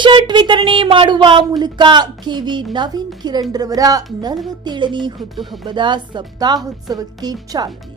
Shirt ವಿತರಣೆ ಮಾಡುವ ಮೂಲಕ ಕೆವಿ ನವೀನ್ ಕಿರಣ್ ರವರ 47ನೇ ಹುಟ್ಟುಹಬ್ಬದ ಸಪ್ತಾಹೋತ್ಸವಕ್ಕೆ ಚಾಲನೆ.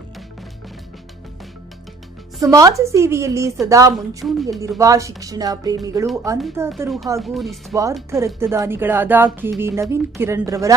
ಸಮಾಜ ಸೇವೆಯಲ್ಲಿ ಸದಾ ಮುಂಚೂಣಿಯಲ್ಲಿರುವ ಶಿಕ್ಷಣ ಪ್ರೇಮಿಗಳು, ಅನ್ನದಾತರು ಹಾಗೂ ನಿಸ್ವಾರ್ಥ ರಕ್ತದಾನಿಗಳಾದ ಕೆವಿ ನವೀನ್ ಕಿರಣ್ ರವರ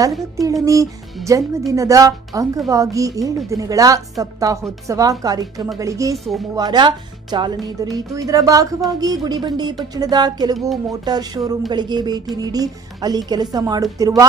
47ನೇ ಜನ್ಮದಿನದ ಅಂಗವಾಗಿ 7 ದಿನಗಳ ಸಪ್ತಾಹೋತ್ಸವ ಕಾರ್ಯಕ್ರಮಗಳಿಗೆ ಸೋಮವಾರ ಚಾಲನೆ ದೊರೆಯಿತು. ಇದರ ಭಾಗವಾಗಿ ಗುಡಿಬಂಡೆ ಪಟ್ಟಣದ ಕೆಲವು ಮೋಟಾರ್ ಶೋರೂಂಗಳಿಗೆ ಭೇಟಿ ನೀಡಿ ಅಲ್ಲಿ ಕೆಲಸ ಮಾಡುತ್ತಿರುವ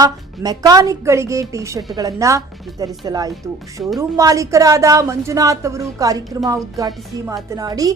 ಮೆಕ್ಯಾನಿಕ್ಗಳಿಗೆ ಟಿ ಶರ್ಟ್ಗಳನ್ನು ವಿತರಿಸಲಾಯಿತು. ಶೋರೂಂ ಮಾಲೀಕರಾದ ಮಂಜುನಾಥ್ ಅವರು ಕಾರ್ಯಕ್ರಮ ಉದ್ಘಾಟಿಸಿ ಮಾತನಾಡಿ,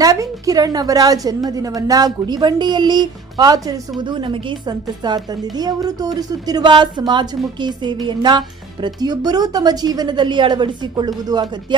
ನವೀನ್ ಕಿರಣ್ ಅವರ ಜನ್ಮದಿನವನ್ನ ಗುಡಿಬಂಡೆಯಲ್ಲಿ ಆಚರಿಸುವುದು ನಮಗೆ ಸಂತಸ ತಂದಿದೆ. ಅವರು ತೋರಿಸುತ್ತಿರುವ ಸಮಾಜಮುಖಿ ಸೇವೆಯನ್ನ ಪ್ರತಿಯೊಬ್ಬರೂ ತಮ್ಮ ಜೀವನದಲ್ಲಿ ಅಳವಡಿಸಿಕೊಳ್ಳುವುದು ಅಗತ್ಯ.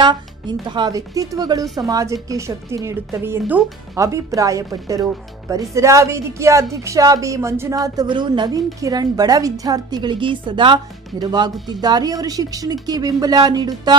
ಇಂತಹ ವ್ಯಕ್ತಿತ್ವಗಳು ಸಮಾಜಕ್ಕೆ ಶಕ್ತಿ ನೀಡುತ್ತವೆ ಎಂದು ಅಭಿಪ್ರಾಯಪಟ್ಟರು. ಪರಿಸರ ವೇದಿಕೆಯ ಅಧ್ಯಕ್ಷ ಬಿ ಮಂಜುನಾಥ್ ಅವರು ನವೀನ್ ಕಿರಣ್ ಬಡ ವಿದ್ಯಾರ್ಥಿಗಳಿಗೆ ಸದಾ ನೆರವಾಗುತ್ತಿದ್ದಾರೆ. ಅವರ ಶಿಕ್ಷಣಕ್ಕೆ ಬೆಂಬಲ ನೀಡುತ್ತಾ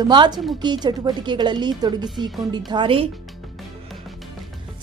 ಸಮಾಜಮುಖಿ ಚಟುವಟಿಕೆಗಳಲ್ಲಿ ತೊಡಗಿಸಿಕೊಂಡಿದ್ದಾರೆ.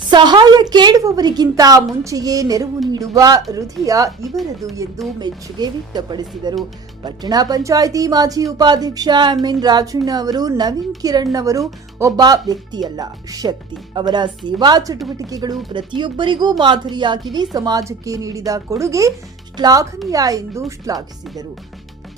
ಸಹಾಯ ಕೇಳುವವರಿಗಿಂತ ಮುಂಚೆಯೇ ನೆರವು ನೀಡುವ ಹೃದಯ ಇವರದು ಎಂದು ಮೆಚ್ಚುಗೆ ವ್ಯಕ್ತಪಡಿಸಿದರು. ಪಟ್ಟಣ ಪಂಚಾಯಿತಿ ಮಾಜಿ ಉಪಾಧ್ಯಕ್ಷ ಎಂಎನ್ ರಾಜಣ್ಣ ಅವರು, ನವೀನ್ ಕಿರಣ್ ಅವರು ಒಬ್ಬ ವ್ಯಕ್ತಿಯಲ್ಲ, ಶಕ್ತಿ. ಅವರ ಸೇವಾ ಚಟುವಟಿಕೆಗಳು ಪ್ರತಿಯೊಬ್ಬರಿಗೂ ಮಾದರಿಯಾಗಿವೆ. ಸಮಾಜಕ್ಕೆ ನೀಡಿದ ಕೊಡುಗೆ ಶ್ಲಾಘನೀಯ ಎಂದು ಶ್ಲಾಘಿಸಿದರು.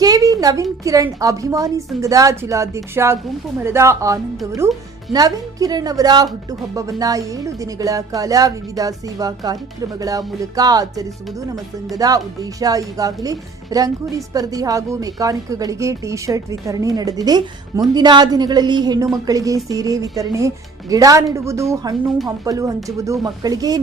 ಕೆವಿ ನವೀನ್ ಕಿರಣ್ ಅಭಿಮಾನಿ ಸಂಘದ ಜಿಲ್ಲಾಧ್ಯಕ್ಷ ಗುಂಪು ಮರದ ಆನಂದ್ ಅವರು, ನವೀನ್ ಕಿರಣ್ ಅವರ ಹುಟ್ಟುಹಬ್ಬವನ್ನ 7 ದಿನಗಳ ಕಾಲ ವಿವಿಧ ಸೇವಾ ಕಾರ್ಯಕ್ರಮಗಳ ಮೂಲಕ ಆಚರಿಸುವುದು ನಮ್ಮ ಸಂಘದ ಉದ್ದೇಶ. ಈಗಾಗಲೇ ರಂಗೋಲಿ ಸ್ಪರ್ಧೆ ಹಾಗೂ ಮೆಕ್ಯಾನಿಕ್ಗಳಿಗೆ ಟಿ ಶರ್ಟ್ ವಿತರಣೆ ನಡೆದಿದೆ. ಮುಂದಿನ ದಿನಗಳಲ್ಲಿ ಹೆಣ್ಣು ಮಕ್ಕಳಿಗೆ ಸೀರೆ ವಿತರಣೆ, ಗಿಡ ನೆಡುವುದು, ಹಣ್ಣು ಹಂಪಲು ಹಂಚುವುದು, ಮಕ್ಕಳಿಗೆ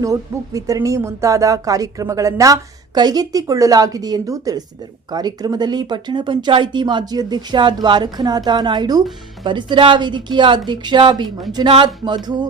ನೋಟ್ಬುಕ್ ವಿತರಣೆ ಮುಂತಾದ ಕಾರ್ಯಕ್ರಮಗಳನ್ನು ಕೈಗೆತ್ತಿಕೊಳ್ಳಲಾಗಿದೆ ಎಂದು ತಿಳಿಸಿದರು. ಕಾರ್ಯಕ್ರಮದಲ್ಲಿ ಪಟ್ಟಣ ಪಂಚಾಯಿತಿ ಮಾಜಿ ಅಧ್ಯಕ್ಷ ದ್ವಾರಕನಾಥ ನಾಯ್ಡು, ಪರಿಸರ ವೇದಿಕೆಯ ಅಧ್ಯಕ್ಷ ಬಿ ಮಂಜುನಾಥ್, ಮಧು,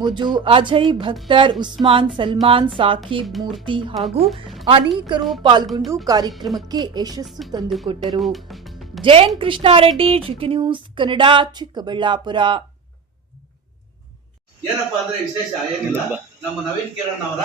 ಮುಜು, ಅಜಯ್, ಭಕ್ತರ್, ಉಸ್ಮಾನ್, ಸಲ್ಮಾನ್, ಸಾಕಿಬ್, ಮೂರ್ತಿ ಹಾಗೂ ಅನೇಕರು ಪಾಲ್ಗೊಂಡು ಕಾರ್ಯಕ್ರಮಕ್ಕೆ ಯಶಸ್ಸು ತಂದುಕೊಟ್ಟರು. JN Krishnareddy, GK news Kannada, Chikkaballapur. ಏನಪ್ಪಾ ಅಂದ್ರೆ ವಿಶೇಷ ಏನಿಲ್ಲ, ನಮ್ಮ ನವೀನ್ ಕಿರಣ್ ಅವರ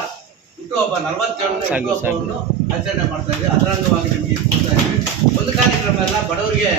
ಹುಟ್ಟುಹಬ್ಬ 47ನೇ ಹುಟ್ಟುಹಬ್ಬವನ್ನು ಆಚರಣೆ ಮಾಡ್ತಾ ಇದ್ದೀವಿ. ಅದರ ಅಂಗವಾಗಿ ನಿಮಗೆ ಕೊಡ್ತಾ ಇದ್ದೀವಿ. ಒಂದು ಕಾರ್ಯಕ್ರಮ ಎಲ್ಲ ಬಡವರಿಗೆ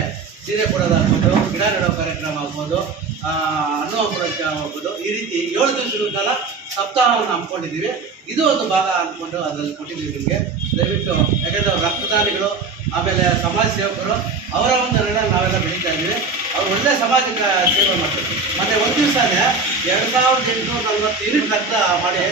ಸೀರೆ ಕೊಡೋದಾಗ್ಬೋದು, ಗಿಡ ನೆಡೋ ಕಾರ್ಯಕ್ರಮ ಆಗ್ಬೋದು, ಹಣ್ಣು ಹಂಪಲಕ್ಕೆ ಆಗ್ಬೋದು, ಈ ರೀತಿ 7 ದಿವಸಗಳ ಕಾಲ ಸಪ್ತಾಹವನ್ನು ಹಮ್ಮಿಕೊಂಡಿದ್ದೀವಿ. ಇದು ಒಂದು ಭಾಗ ಅಂದ್ಕೊಂಡು ಅದರಲ್ಲಿ ಕೊಟ್ಟಿದ್ದೀವಿ ನಿಮಗೆ. ದಯವಿಟ್ಟು, ಯಾಕಂದರೆ ರಕ್ತದಾನಿಗಳು ಆಮೇಲೆ ಸಮಾಜ ಸೇವಕರು ಅವರ ಒಂದು ನೆರಳಲ್ಲಿ ನಾವೆಲ್ಲ ಬೆಳೀತಾ ಇದ್ದೀವಿ. ಅವ್ರು ಒಳ್ಳೆ ಸಮಾಜಕ್ಕೆ ಸೇವೆ ಮಾಡ್ತಾರೆ. ಮೊನ್ನೆ ಒಂದು ದಿವಸನೇ 2840 ರಕ್ತ ಮಾಡಿ,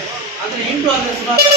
ಅಂದರೆ 8 ಅಂದರೆ ಸುಮಾರು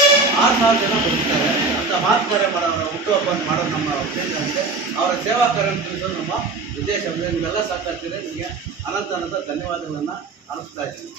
6000 ಜನ ಬದುಕ್ತಾರೆ ಅಂತ ಮಾತು ಕಾರ್ಯ ಮಾಡೋರ ಹುಟ್ಟುಹಬ್ಬ ಮಾಡೋದು ನಮ್ಮ ಉದ್ದೇಶ ಆಗಿದೆ. ಅವರ ಸೇವಾ ಕಾರ್ಯ ತಿಳಿಸೋದು ನಮ್ಮ ಉದ್ದೇಶ ಆಗಿದೆ. ನೀವೆಲ್ಲ ಸಹಕರಿಸಿದ್ರೆ ನಿಮಗೆ ಅನಂತ ಧನ್ಯವಾದಗಳನ್ನು ಅನಿಸ್ತಾ ಇದ್ದೀನಿ.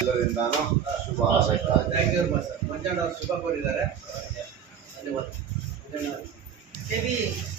ಎಲ್ಲರಿಂದಾನು ಶುಭ ಥ್ಯಾಂಕ್ ಯು ಸರ್. ಮಂಜಣ್ಣ ಅವರು ಶುಭ ಕೋರಿದ್ದಾರೆ. ಧನ್ಯವಾದ. ಕೆವಿ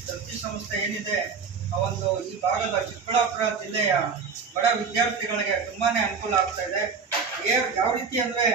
ದತ್ತಿ ಸಂಸ್ಥೆ ಏನಿದೆ, ಒಂದು ಈ ಭಾಗದ ಚಿಕ್ಕಬಳ್ಳಾಪುರ ಜಿಲ್ಲೆಯ ಬಡ ವಿದ್ಯಾರ್ಥಿಗಳಿಗೆ ತುಂಬಾನೇ ಅನುಕೂಲ ಆಗ್ತಾ ಇದೆ. ಯಾವ ರೀತಿ ಅಂದರೆ,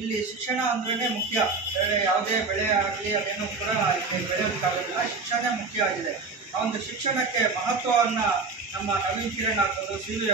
ಇಲ್ಲಿ ಶಿಕ್ಷಣ ಅಂದ್ರೇ ಮುಖ್ಯ. ಬೇರೆ ಯಾವುದೇ ಬೆಳೆ ಆಗಲಿ ಅದೇನು ಕೂಡ ಇಲ್ಲಿ ಬೆಳೆಯೋಕ್ಕಾಗೋದಿಲ್ಲ. ಶಿಕ್ಷಣ ಮುಖ್ಯ ಆಗಿದೆ. ಆ ಒಂದು ಶಿಕ್ಷಣಕ್ಕೆ ಮಹತ್ವವನ್ನು ನಮ್ಮ ನವೀನ್ ಕಿರಣ್ ಆಗ್ಬೋದು, ಸಿವಿ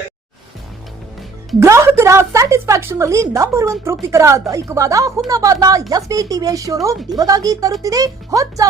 ಗ್ರಾಹಕರ ಸ್ಯಾಟಿಸ್ಫ್ಯಾಕ್ಷನ್ ನಲ್ಲಿ ನಂಬರ್ 1 ತೃಪ್ತಿಕರ ದೈಹಿಕವಾದ ಹುಮ್ನಾಬಾದ್ನ ಎಸ್ವಿ ಟಿವಿಎಸ್ ಶೋರೂಮ್ ನಿಮಗಾಗಿ ತರುತ್ತಿದೆ ಹೊಸ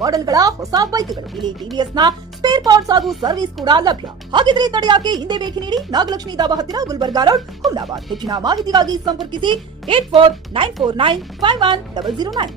ಮಾಡೆಲ್ಗಳ ಹೊಸ ಬೈಕ್ಗಳು. ಇಲ್ಲಿ ಟಿವಿಎಸ್ ನ ಸ್ಪೇರ್ ಪಾರ್ಟ್ಸ್ ಹಾಗೂ ಸರ್ವಿಸ್ ಕೂಡ ಲಭ್ಯ. ಹಾಗಿದ್ರೆ ತಡೆಯಾಕೆ ಹಿಂದೆ ಭೇಟಿ ನೀಡಿ, ನಾಗಲಕ್ಷ್ಮಿ ದಾಬಾ ಹತ್ತಿರ, ಗುಲ್ಬರ್ಗಾ ರೋಡ್, ಹುಮ್ನಾಬಾದ್. ಹೆಚ್ಚಿನ ಮಾಹಿತಿಗಾಗಿ ಸಂಪರ್ಕಿಸಿ 8494951009.